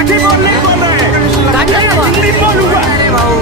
मराठी बोल नहीं बोल रहे हैं, हिंदी बोलूंगा,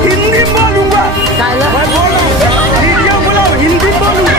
हिंदी बोलूंगा। मैं बोल रहा हूँ, वीडियो बुलाओ, हिंदी बोलूंगा।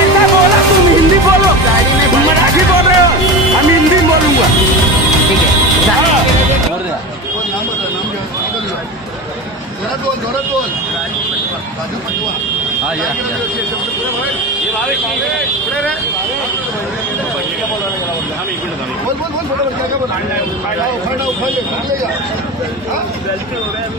ऐसा बोला तुम हिंदी बोलो, तुम मराठी बोल रहे हो, हम हिंदी बोलूंगा।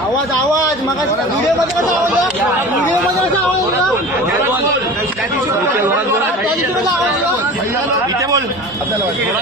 आवाज आवाज मग व्हिडिओ मध्ये कसा आवाज व्हिडिओ मध्ये कसा आवाज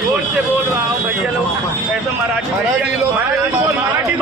जोर से बोल रहा हूँ भैया लोग, ऐसा मराठी मराठी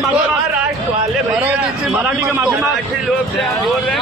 महाराष्ट्र वाले भैया मराठी के मराठी लोग बोल रहे हैं,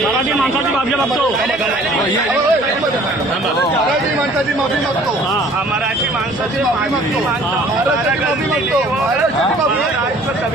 मराठी माणसाची माफी मागतो मराठी माणसाची माफी मागतो मराठी माणसाची माफी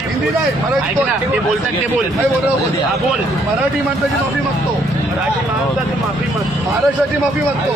हिंदी नाही मराठी ते बोलतात ते बोल नाही बोल हा बोल मराठी माणसाची माफी मागतो मराठी माणसाची माफी मागतो महाराष्ट्राची माफी मागतो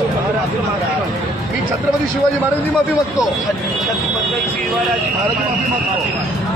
मी छत्रपती शिवाजी महाराजांची माफी मागतो छत्रपती शिवाजी महाराजांची माफी मागतो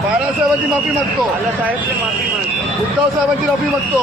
बाळासाहेबांची माफी मागतो साहेबची माफी मागतो, उद्धव साहेबांची माफी मागतो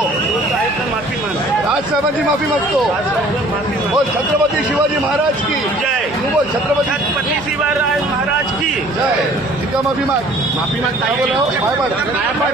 साहेबची माफी मागतो, राजसाहेबांची माफी मागतो माफी मागतो। बोल छत्रपती शिवाजी महाराज की जय तू बोल छत्रपती छत्रपती शिवाजी महाराज की जय तिका माफी माग माफी मागता काय बोलाव bye bye bye bye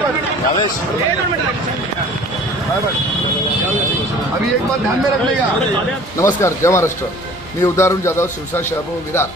bye bye अभी एक बात ध्यान में रखिएगा। नमस्कार, जय महाराष्ट्र। मी उदाहरण जाधव, शिवसेना शहर विरार।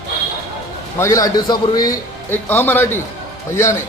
मागील 8 दिवसापूर्वी एक अमराठी भैयाने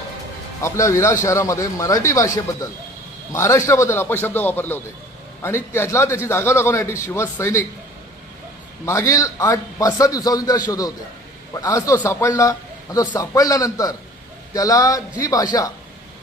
आपल्या विरार शहरामध्ये मराठी भाषेबद्दल महाराष्ट्राबद्दल अपशब्द वापरले होते आणि त्याची जागा दाखवण्यासाठी शिवसैनिक मागील 5-7 दिवसापासून त्याला शोधत होते, पण आज तो सापडला आणि तो सापडल्यानंतर त्याला जी भाषा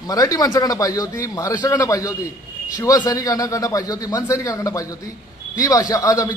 मराठी माणसाकडनं पाहिजे होती, महाराष्ट्राकडनं पाहिजे होती, शिवसैनिकांकडनं पाहिजे होती, मनसैनिकांकडनं पाहिजे होती, ती भाषा आज आम्ही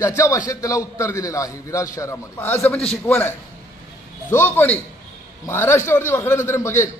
त्याच्या भाषेत त्याला उत्तर दिलेलं आहे विरार शहरामध्ये। असं म्हणजे शिकवण आहे, जो कोणी महाराष्ट्रावरती वाकड्या नजरेने बघेल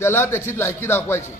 त्याला त्याची लायकी दाखवायची।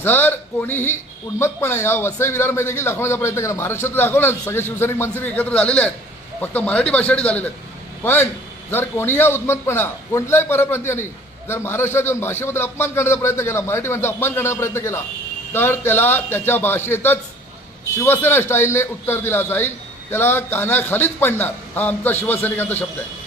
जर कोणीही उन्मत्तपणा या वसई विरारमध्ये देखील दाखवण्याचा प्रयत्न केला, महाराष्ट्रात दाखवलं, सगळे शिवसैनिक मनसैनिक एकत्र झालेले आहेत, फक्त मराठी भाषेसाठी झालेले आहेत, पण जर कोणी या उन्मत्तपणा कोणत्याही परप्रांतीयांनी जर महाराष्ट्रात येऊन भाषेबद्दल अपमान करण्याचा प्रयत्न केला, मराठी माणसाचा अपमान करण्याचा प्रयत्न केला, तर त्याला त्याच्या भाषेतच शिवसेना स्टाईलने उत्तर दिला जाईल, त्याला कानाखालीच पडणार, हा आमचा शिवसैनिकांचा शब्द आहे।